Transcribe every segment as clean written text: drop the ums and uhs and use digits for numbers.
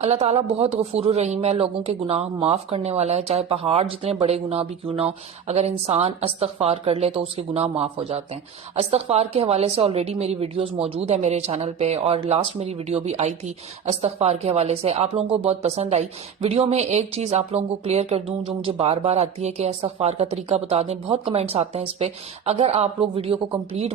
اللہ تعالیٰ بہت غفور الرحیم ہے، لوگوں کے گناہ معاف کرنے والا ہے، چاہے پہاڑ جتنے بڑے گناہ بھی کیوں نہ ہو، اگر انسان استغفار کر لے تو اس کے گناہ معاف ہو جاتے ہیں۔ استغفار کے حوالے سے آلریڈی میری ویڈیوز موجود ہے میرے چینل پہ، اور لاسٹ میری ویڈیو بھی آئی تھی استغفار کے حوالے سے، آپ لوگوں کو بہت پسند آئی۔ ویڈیو میں ایک چیز آپ لوگوں کو کلیئر کر دوں جو مجھے بار بار آتی ہے کہ استغفار کا طریقہ بتا دیں، بہت کمنٹس آتے ہیں اس پہ۔ اگر آپ لوگ ویڈیو کو کمپلیٹ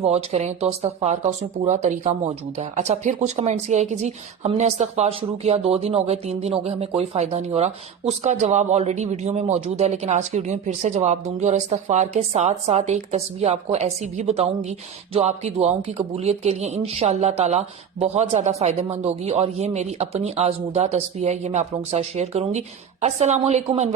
واچ کریں تو استغفار کا اس میں پورا طریقہ موجود ہے۔ اچھا، پھر کچھ کمنٹس یہ ہے کہ جی ہم نے استغفار شروع کیا، 2 دن ہو گئے، 3 دن ہو گئے، ہمیں کوئی فائدہ نہیں ہو رہا۔ اس کا جواب آلریڈی ویڈیو میں موجود ہے، لیکن آج کی ویڈیو میں پھر سے جواب دوں گی، اور استغفار کے ساتھ ساتھ ایک تسبیح آپ کو ایسی بھی بتاؤں گی جو آپ کی دعاؤں کی قبولیت کے لیے انشاءاللہ تعالی بہت زیادہ فائدہ مند ہوگی، اور یہ میری اپنی آزمودہ تسبیح ہے، یہ میں آپ لوگوں کے ساتھ شیئر کروں گی۔ السلام علیکم and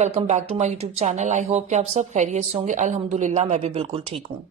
welcome back to my YouTube channel. I hope کہ آپ سب خیریت سے ہوں گے۔ الحمدللہ میں بھی بالکل ٹھیک ہوں۔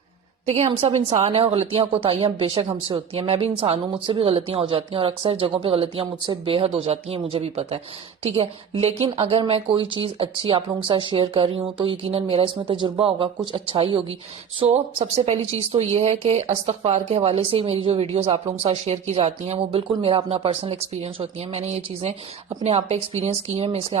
دیکھیں، ہم سب انسان ہیں اور غلطیاں کوتاہیاں بے شک ہم سے ہوتی ہیں، میں بھی انسان ہوں، مجھ سے بھی غلطیاں ہو جاتی ہیں، اور اکثر جگہوں پہ غلطیاں مجھ سے بے حد ہو جاتی ہیں، مجھے بھی پتہ ہے، ٹھیک ہے۔ لیکن اگر میں کوئی چیز اچھی آپ لوگوں کے ساتھ شیئر کر رہی ہوں تو یقیناً میرا اس میں تجربہ ہوگا، کچھ اچھائی ہوگی۔ سب سے پہلی چیز تو یہ ہے کہ استغفار کے حوالے سے میری جو ویڈیوز آپ لوگوں کے ساتھ شیئر کی جاتی ہیں وہ بالکل میرا اپنا پرسنل ایکسپیرینس ہوتی ہیں، میں نے یہ چیزیں اپنے آپ پہ ایکسپیرینس کی ہیں، میں اس لیے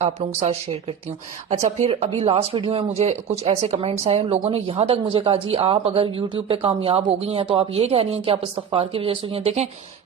آپ لوگوں کے ساتھ شیئر کرتی ہوں۔ اچھا، پھر ابھی لاسٹ ویڈیو میں مجھے کچھ ایسے کمنٹس آئے، لوگوں نے یہاں تک مجھے کہا جی آپ اگر یوٹیوب پہ کامیاب ہو گئی ہیں تو آپ یہ کہہ رہی ہیں کہ آپ استغفار کی وجہ سے ہوئی ہیں۔ دیکھیں،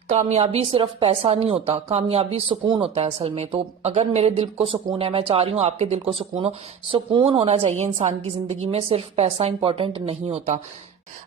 کامیابی صرف پیسہ نہیں ہوتا، کامیابی سکون ہوتا ہے اصل میں۔ تو اگر میرے دل کو سکون ہے، میں چاہ رہی ہوں آپ کے دل کو سکون ہو، سکون ہونا چاہیے انسان کی زندگی میں، صرف پیسہ امپورٹنٹ نہیں ہوتا۔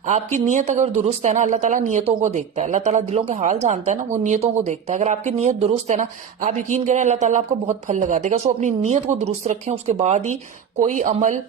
آپ کی نیت اگر درست ہے نا، اللہ تعالیٰ نیتوں کو دیکھتا ہے، اللہ تعالیٰ دلوں کے حال جانتا ہے نا، وہ نیتوں کو دیکھتا ہے۔ اگر آپ کی نیت درست ہے نا، آپ یقین کریں اللہ تعالیٰ آپ کو بہت پھل لگا دے گا۔ سو اپنی نیت کو درست رکھیں، اس کے بعد ہی کوئی عمل،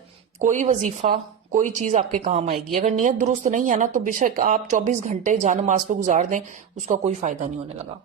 کوئی وظیفہ، کوئی چیز آپ کے کام آئے گی۔ اگر نیت درست نہیں ہے نا تو بے شک آپ 24 گھنٹے جا نماز پہ گزار دیں، اس کا کوئی فائدہ نہیں ہونے لگا۔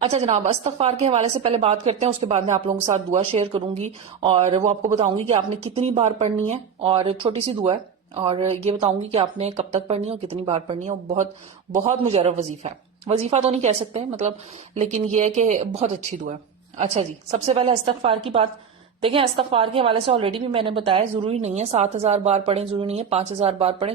اچھا جناب، استغفار کے حوالے سے پہلے بات کرتے ہیں، اس کے بعد میں آپ لوگوں کے ساتھ دعا شیئر کروں گی، اور وہ آپ کو بتاؤں گی کہ آپ نے کتنی بار پڑھنی ہے، اور چھوٹی سی دعا ہے، اور یہ بتاؤں گی کہ آپ نے کب تک پڑھنی ہے اور کتنی بار پڑھنی ہے۔ بہت بہت مجرب وظیفہ ہے، وظیفہ تو نہیں کہہ سکتے مطلب، لیکن یہ ہے کہ بہت اچھی دعا ہے۔ اچھا جی، سب سے پہلے استغفار کی بات دیکھیں، استغفار کے حوالے سے آلریڈی بھی میں نے بتایا، ضروری نہیں ہے 7,000 بار پڑھیں، ضروری نہیں ہے 5,000 بار پڑھیں،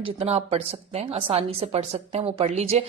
جتنا آپ پڑھ سکتے ہیں، آسانی سے پڑھ سکتے ہیں وہ پڑھ لیجئے۔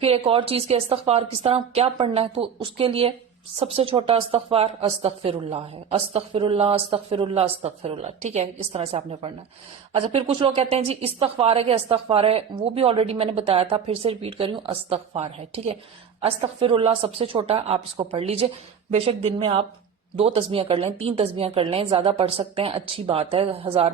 پھر ایک اور چیز کہ استغفار کس طرح کیا پڑھنا ہے، تو اس کے لیے سب سے چھوٹا استغفار استغفر اللہ ہے، استغفر اللہ، استغفر اللہ، استغفر اللہ، ٹھیک ہے، اس طرح سے آپ نے پڑھنا ہے۔ اچھا، پھر کچھ لوگ کہتے ہیں جی استغفار ہے کہ استغفار ہے، وہ بھی آلریڈی میں نے بتایا تھا، پھر سے ریپیٹ کر رہی ہوں، استغفار ہے، ٹھیک ہے۔ استغفر اللہ سب سے چھوٹا، آپ اس کو پڑھ لیجئے۔ بے شک دن میں آپ 2 تسبیحاں کر لیں، 3 تسبیحاں کر لیں، زیادہ پڑھ سکتے ہیں اچھی بات ہے، 1000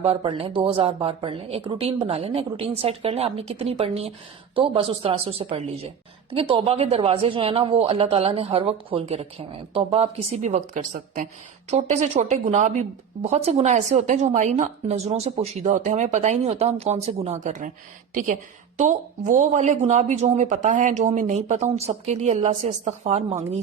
بار پڑھ لیں، 2000 بار پڑھ لیں، ایک روٹین بنا لیں، ایک روٹین سیٹ کر لیں آپ نے کتنی پڑھنی ہے، تو بس اس طرح سے اسے پڑھ لیجئے۔ کیونکہ توبہ کے دروازے جو ہیں نا وہ اللہ تعالیٰ نے ہر وقت کھول کے رکھے ہوئے ہیں، توبہ آپ کسی بھی وقت کر سکتے ہیں۔ چھوٹے سے چھوٹے گناہ بھی، بہت سے گناہ ایسے ہوتے ہیں جو ہماری نا نظروں سے پوشیدہ ہوتے ہیں، ہمیں پتہ ہی نہیں ہوتا ہم کون سے گناہ کر رہے ہیں، ٹھیک ہے۔ تو وہ والے گناہ بھی جو ہمیں پتہ ہے، جو ہمیں نہیں پتہ، ان سب کے لیے اللہ سے استغفار مانگنی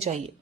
چاہیے۔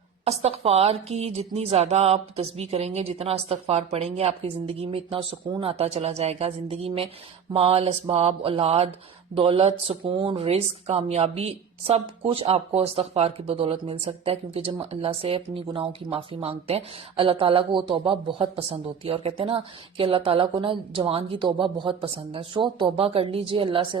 استغفار کی جتنی زیادہ آپ تسبیح کریں گے، جتنا استغفار پڑھیں گے، آپ کی زندگی میں اتنا سکون آتا چلا جائے گا، زندگی میں مال، اسباب، اولاد، دولت، سکون، رزق، کامیابی، سب کچھ آپ کو استغفار کی بدولت مل سکتا ہے، کیونکہ جب اللہ سے اپنی گناہوں کی معافی مانگتے ہیں، اللہ تعالیٰ کو وہ توبہ بہت پسند ہوتی ہے، اور کہتے ہیں نا کہ اللہ تعالیٰ کو نا جوان کی توبہ بہت پسند ہے۔ سو توبہ کر لیجئے، اللہ سے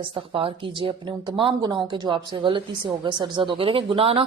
استغفار کیجئے اپنے ان تمام گناہوں کے جو آپ سے غلطی سے ہو گئے، سرزد ہو گئے۔ دیکھیں، گناہ نا،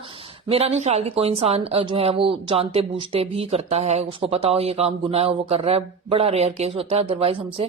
میرا نہیں خیال کہ کوئی انسان جو ہے وہ جانتے بوجھتے بھی کرتا ہے، اس کو پتا ہو یہ کام گناہ ہے اور وہ کر رہا ہے، بڑا ریئر کیس ہوتا ہے۔ ادروائز ہم سے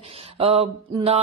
نہ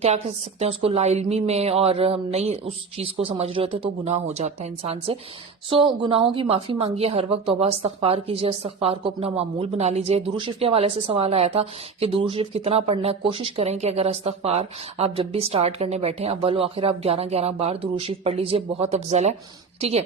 کیا کہہ سکتے ہیں اس کو، لا علمی میں، اور ہم نہیں اس چیز کو سمجھ رہے ہوتے تو گناہ ہو جاتا ہے انسان سے۔ سو گناہوں کی معافی مانگیے، ہر وقت توبہ استغفار کیجیے، استغفار کو اپنا معمول بنا لیجیے۔ درود شریف کے حوالے سے سوال آیا تھا کہ درود شریف کتنا پڑھنا ہے، کوشش کریں کہ اگر استغفار آپ جب بھی سٹارٹ کرنے بیٹھیں، اول و آخر آپ 11 بار درود شریف پڑھ لیجیے، بہت افضل ہے، ٹھیک ہے۔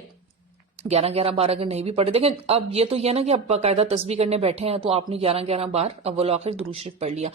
11 بار اگر نہیں بھی پڑھے، دیکھیں اب یہ تو یہ نا کہ آپ باقاعدہ تسبیح کرنے بیٹھے ہیں تو آپ نے 11 بار اول و آخر درود شریف پڑھ لیا،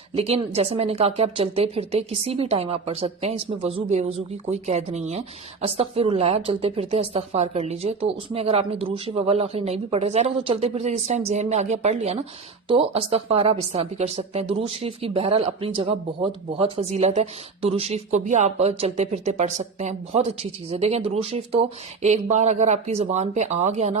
لیکن جیسے میں نے کہا کہ آپ چلتے پھرتے کسی بھی ٹائم آپ پڑھ سکتے ہیں، اس میں وضو بے وضو کی کوئی قید نہیں ہے۔ استغفر اللہ، آپ چلتے پھرتے استغفار کر لیجئے، تو اس میں اگر آپ نے درود شریف اول آخر نہیں بھی پڑھے، ظاہر تو چلتے پھرتے جس ٹائم ذہن میں آ گیا پڑھ لیا نا، تو استغفار آپ اس طرح بھی کر سکتے ہیں۔ درود شریف کی بہرحال اپنی جگہ بہت بہت فضیلت ہے، درود شریف کو بھی آپ چلتے پھرتے پڑھ سکتے ہیں، بہت اچھی چیز ہے۔ دیکھیں درود شریف تو ایک بار اگر آپ کی زبان پہ آ گیا نا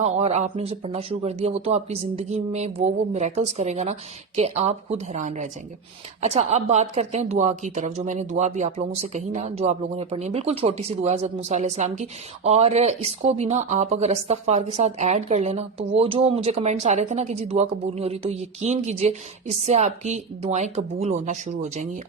اور آپ نے اسے پڑھنا شروع کر دیا، وہ تو آپ کی زندگی میں وہ میریکلز کرے گا نا کہ آپ خود حیران رہ جائیں گے۔ اچھا، اب بات کرتے ہیں دعا کی طرف، جو میں نے دعا بھی آپ لوگوں سے کہی نا، جو آپ لوگوں نے پڑھنی ہے، بالکل چھوٹی سی دعا ہے حضرت موسیٰ علیہ السلام کی، اور اس کو بھی نا آپ اگر استغفار کے ساتھ ایڈ کر لینا تو وہ جو مجھے کمنٹس آ رہے تھے نا کہ جی دعا قبول نہیں ہو رہی، تو یقین کیجئے اس سے آپ کی دعائیں قبول ہونا شروع ہو جائیں گی۔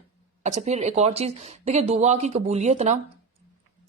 اچھا، پھر ایک اور چیز دیکھیں، دعا کی قبولیت نا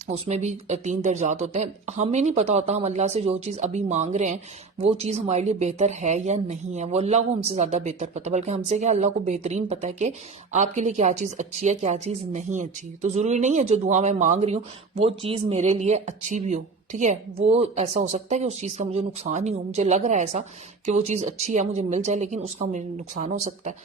اس میں بھی 3 درجات ہوتے ہیں۔ ہمیں نہیں پتا ہوتا ہم اللہ سے جو چیز ابھی مانگ رہے ہیں وہ چیز ہمارے لیے بہتر ہے یا نہیں ہے، وہ اللہ کو ہم سے زیادہ بہتر پتا، بلکہ ہم سے کیا اللہ کو بہترین پتا ہے کہ آپ کے لیے کیا چیز اچھی ہے، کیا چیز نہیں اچھی۔ تو ضروری نہیں ہے جو دعا میں مانگ رہی ہوں وہ چیز میرے لیے اچھی بھی ہو، ٹھیک ہے؟ وہ ایسا ہو سکتا ہے کہ اس چیز کا مجھے نقصان ہی ہو، مجھے لگ رہا ہے ایسا کہ وہ چیز اچھی ہے مجھے مل جائے لیکن اس کا مجھے نقصان ہو سکتا ہے،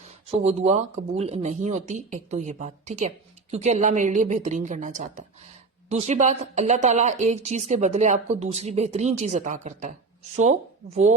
سو وہ دعا قبول نہیں ہوتی۔ ایک تو یہ بات، ٹھیک ہے، کیونکہ اللہ میرے لیے بہترین کرنا چاہتا ہے۔ دوسری بات، اللہ تعالیٰ ایک چیز کے بدلے آپ کو دوسری بہترین چیز عطا کرتا ہے، سو وہ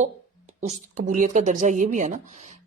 اس قبولیت کا درجہ یہ بھی ہے نا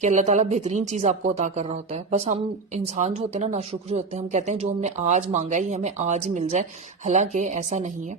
کہ اللہ تعالیٰ بہترین چیز آپ کو عطا کر رہا ہوتا ہے۔ بس ہم انسان جو ہوتے ہیں نا ناشکر جو ہوتے ہیں، ہم کہتے ہیں جو ہم نے آج مانگا ہے ہمیں آج ہی مل جائے، حالانکہ ایسا نہیں ہے۔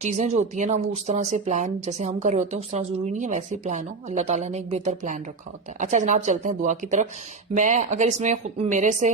چیزیں جو ہوتی ہیں نا وہ اس طرح سے پلان جیسے ہم کر رہے ہوتے ہیں اس طرح ضروری نہیں ہے ویسے ہی پلان ہو، اللہ تعالیٰ نے ایک بہتر پلان رکھا ہوتا ہے۔ اچھا جناب، چلتے ہیں دعا کی طرف۔ میں اگر اس میں میرے سے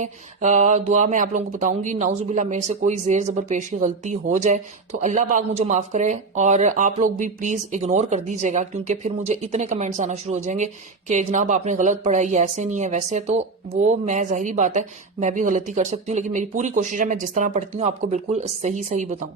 دعا میں آپ لوگوں کو بتاؤں گی، نعوذ باللہ میرے سے کوئی زیر زبر پیش کی غلطی ہو جائے تو اللہ پاک مجھے معاف کرے، اور آپ لوگ بھی پلیز اگنور کر دیجیے گا، کیونکہ پھر مجھے اتنے کمنٹس آنا شروع ہو جائیں گے کہ جناب آپ نے غلط پڑھا، یہ ایسے نہیں ہے ویسے، تو وہ میں ظاہری بات ہے میں بھی غلطی کر سکتی ہوں، لیکن میری پوری کوشش ہے میں جس طرح پڑھتی ہوں آپ کو بالکل صحیح بتاؤں۔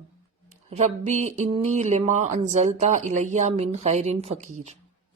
ربی انی لما انزلتا الیہ من خیر فقیر،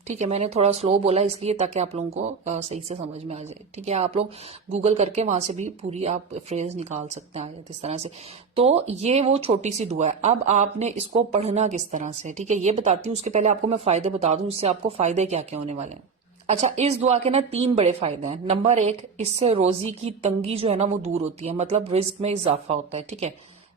ٹھیک ہے، میں نے تھوڑا سلو بولا اس لیے تاکہ آپ لوگوں کو صحیح سے سمجھ میں آ جائے، ٹھیک ہے؟ آپ لوگ گوگل کر کے وہاں سے بھی پوری آپ فریز نکال سکتے ہیں آیت اس طرح سے۔ تو یہ وہ چھوٹی سی دعا ہے، اب آپ نے اس کو پڑھنا کس طرح سے، ٹھیک ہے، یہ بتاتی ہوں، اس کے پہلے آپ کو میں فائدے بتا دوں، اس سے آپ کو فائدے کیا کیا ہونے والے ہیں۔ اچھا، اس دعا کے نا 3 بڑے فائدے ہیں۔ نمبر 1، اس سے روزی کی تنگی جو ہے نا وہ دور ہوتی ہے، مطلب رزق میں اضافہ ہوتا ہے، ٹھیک ہے۔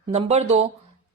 نمبر 2،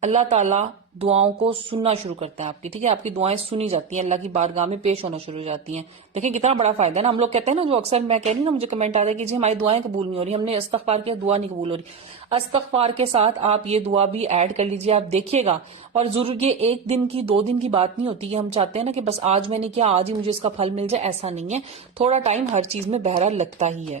اللہ تعالیٰ دعاؤں کو سننا شروع کرتا ہے آپ کی، ٹھیک ہے، آپ کی دعائیں سنی جاتی ہیں، اللہ کی بارگاہ میں پیش ہونا شروع ہو جاتی ہیں۔ دیکھیں کتنا بڑا فائدہ ہے نا، ہم لوگ کہتے ہیں نا، جو اکثر میں کہہ رہی ہوں نا، مجھے کمنٹ آتا ہے کہ جی ہماری دعائیں قبول نہیں ہو رہی، ہم نے استغفار کیا دعا نہیں قبول ہو رہی۔ استغفار کے ساتھ آپ یہ دعا بھی ایڈ کر لیجئے، آپ دیکھیے گا، اور ضرور یہ 1 دن کی 2 دن کی بات نہیں ہوتی کہ ہم چاہتے ہیں نا کہ بس آج میں نے کیا آج ہی مجھے اس کا پھل مل جائے، ایسا نہیں ہے، تھوڑا ٹائم ہر چیز میں بہرحال لگتا ہی ہے۔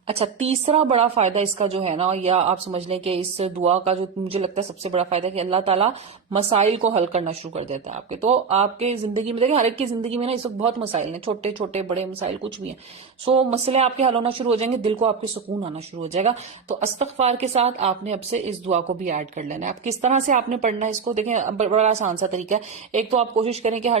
اچھا، تیسرا بڑا فائدہ اس کا جو ہے نا، یا آپ سمجھ لیں کہ اس دعا کا جو مجھے لگتا ہے سب سے بڑا فائدہ کہ اللہ تعالیٰ مسائل کو حل کرنا شروع کر دیتا ہے آپ کے۔ تو آپ کے زندگی میں دیکھیں، ہر ایک کی زندگی میں نا اس وقت بہت مسائل ہیں، چھوٹے چھوٹے بڑے مسائل کچھ بھی ہیں، سو مسئلے آپ کے حل ہونا شروع ہو جائیں گے، دل کو آپ کے سکون آنا شروع ہو جائے گا۔ تو استغفار کے ساتھ آپ نے اب سے اس دعا کو بھی ایڈ کر لینا ہے۔ اب کس طرح سے آپ نے پڑھنا ہے اس کو، دیکھیں بڑا آسان سا طریقہ ہے۔ ایک تو آپ کوشش کریں کہ ہر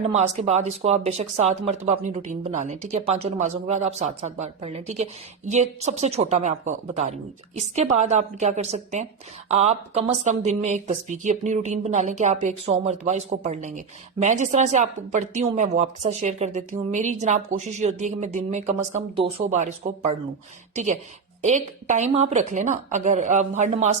نماز کے بعد اس کو آپ بے شک 7 مرتبہ اپنی روٹین بنا لیں، ٹھیک ہے، 5 نمازوں کے بعد آپ 7 بار پڑھ لیں، ٹھیک ہے، یہ سب سے چھوٹا میں آپ کو بتا رہی ہوں۔ اس کے بعد آپ کیا کر سکتے ہیں، آپ کم از کم دن میں ایک تسبیح کی اپنی روٹین بنا لیں کہ آپ 100 مرتبہ اس کو پڑھ لیں گے۔ میں جس طرح سے آپ پڑھتی ہوں میں وہ آپ کے ساتھ شیئر کر دیتی ہوں۔ میری جناب کوشش یہ ہوتی ہے کہ میں دن میں کم از کم 200 بار اس کو پڑھ لوں، ٹھیک ہے۔ ایک ٹائم آپ رکھ لیں نا، اگر ہر نماز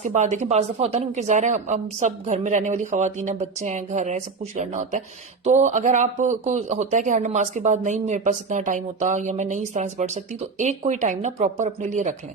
کے بعد، دیکھیں بعض دفعہ ہوتا ہے نا، کیونکہ ظاہر ہے ہم سب گھر میں رہنے والی خواتین ہیں، بچے ہیں، گھر ہے، سب کچھ کرنا ہوتا ہے، تو اگر آپ کو ہوتا ہے کہ ہر نماز کے بعد نہیں میرے پاس اتنا ٹائم ہوتا یا میں نہیں اس طرح سے پڑھ سکتی، تو ایک کوئی ٹائم نا پراپر اپنے لیے رکھ لیں۔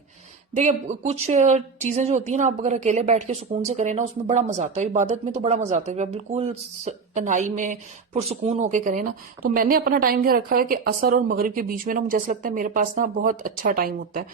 دیکھیں کچھ چیزیں جو ہوتی ہیں نا، آپ اگر اکیلے بیٹھ کے سکون سے کریں نا، اس میں بڑا مزہ آتا ہے، عبادت میں تو بڑا مزہ آتا ہے، بالکل تنہائی میں پرسکون ہو کے کریں نا۔ تو میں نے اپنا ٹائم کیا رکھا ہے کہ عصر اور مغرب کے بیچ میں نا، مجھے ایسا لگتا ہے میرے پاس نا بہت اچھا ٹائم ہوتا ہے،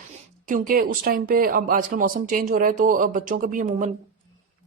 کیونکہ اس ٹائم پہ اب آج کل موسم چینج ہو رہا ہے تو بچوں کا بھی عموماً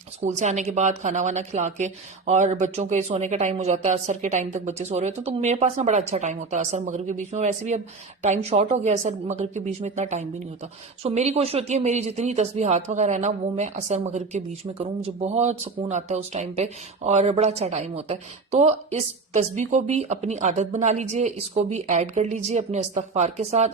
اسکول سے آنے کے بعد کھانا وانا کھلا کے اور بچوں کے سونے کا ٹائم ہو جاتا ہے، عصر کے ٹائم تک بچے سو رہے ہوتے ہیں، تو میرے پاس نا بڑا اچھا ٹائم ہوتا ہے عصر مغرب کے بیچ میں، ویسے بھی اب ٹائم شارٹ ہو گیا، عصر مغرب کے بیچ میں اتنا ٹائم بھی نہیں ہوتا، سو میری کوشش ہوتی ہے میری جتنی تسبیحات وغیرہ ہے نا وہ میں عصر مغرب کے بیچ میں کروں، مجھے بہت سکون آتا ہے اس ٹائم پہ اور بڑا اچھا ٹائم ہوتا ہے۔ تو اس تسبیح کو بھی اپنی عادت بنا لیجئے، اس کو بھی ایڈ کر لیجئے اپنے استغفار کے ساتھ۔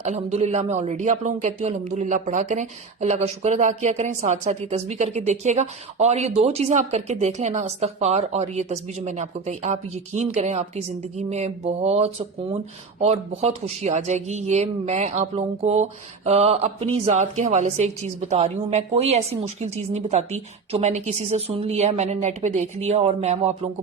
الحمدللہ میں آلریڈی آپ لوگوں کو کہتی ہوں الحمدللہ پڑھا کریں، اللہ کا شکر ادا کیا کریں، ساتھ ساتھ یہ تسبیح کر کے دیکھیے گا، اور یہ 2 چیزیں آپ کر کے دیکھ لینا، استغفار اور یہ تسبیح جو میں نے آپ کو بتائی، آپ یقین کریں آپ کی زندگی میں بہت سکون اور بہت خوشی آ جائے گی۔ یہ میں آپ لوگوں کو اپنی ذات کے حوالے سے ایک چیز بتا رہی ہوں، میں کوئی ایسی مشکل چیز نہیں بتاتی جو میں نے کسی سے سن لیا ہے، میں نے نیٹ پہ دیکھ لیا اور میں وہ آپ لوگوں کو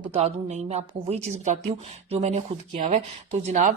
بتا دوں، نہیں، میں آپ کو وہی چیز بتاتی ہوں جو میں نے خود کیا ہے۔ تو جناب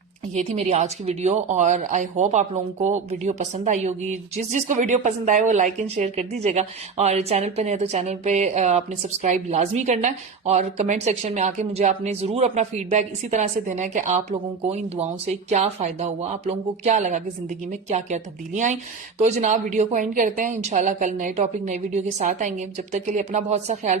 یہ تھی میری آج کی ویڈیو، اور آئی ہوپ آپ لوگوں کو ویڈیو پسند آئی ہوگی. جس کو ویڈیو پسند آئے وہ لائک اینڈ شیئر کر دیجیے گا، اور چینل پہ نہیں تو چینل پہ آپ نے سبسکرائب لازمی کرنا ہے، اور کمنٹ سیکشن میں آ کے مجھے آپ نے ضرور اپنا فیڈ بیک اسی طرح سے دینا ہے کہ آپ لوگوں کو ان دعاؤں سے کیا فائدہ ہوا، آپ لوگوں کو کیا لگا کہ زندگی میں کیا کیا تبدیلیاں آئیں. تو جناب ویڈیو کو اینڈ کرتے ہیں، انشاءاللہ کل نئے ٹاپک نئے ویڈیو کے ساتھ آئیں گے. جب تک کے لیے اپنا بہت سا خیال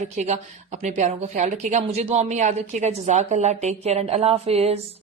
رکھیے گا، اپنے پیاروں کا خیال رکھیے گا، مجھے دعاؤں میں یاد رکھیے گا. جزاک اللہ، ٹیک کیئر اینڈ اللہ حافظ.